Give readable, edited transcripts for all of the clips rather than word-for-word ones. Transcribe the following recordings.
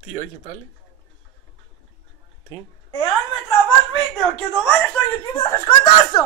Τι όχι πάλι? Τι? Εάν με τραβάς βίντεο και το βάλεις στο YouTube θα σε σκοτώσω!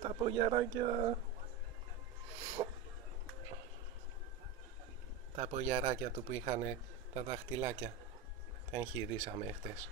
Τα απογιαράκια. Τα απογιαράκια του που είχαν τα δαχτυλάκια. Τα εγχειρήσαμε χτες.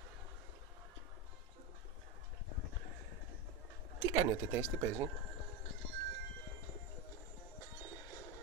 Τι κάνει ο Τετές, τι παίζει?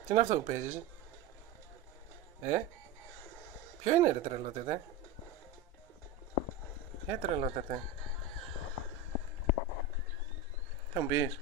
Τι είναι αυτό που παίζεις? Ποιο είναι ρε τρελό Τετέ? Τρελό Τετέ. Θα μου πεις?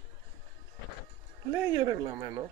Λέγε ρε βλαμμένο.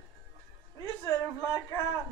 Είσαι ρε βλάκα.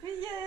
Φύγε.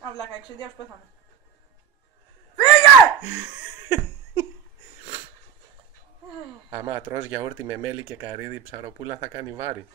Α βλάκα, εξαιτίας πέθανε. Φύγε! Άμα τρως γιαούρτι με μέλι και καρύδι, η ψαροπούλα θα κάνει βάρη.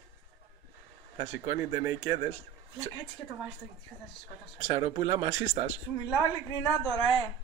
Θα σηκώνει ντενεϊκέδες. Βλάκα, έτσι και το βάζεις στο YouTube θα σε σκοτώσω. Ψαροπούλα μασίστας. Σου μιλάω ειλικρινά τώρα,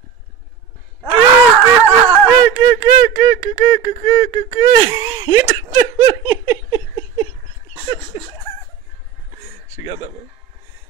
Σιγά τα πω.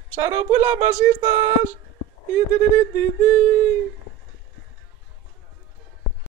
Ψαροπούλα μασίστας.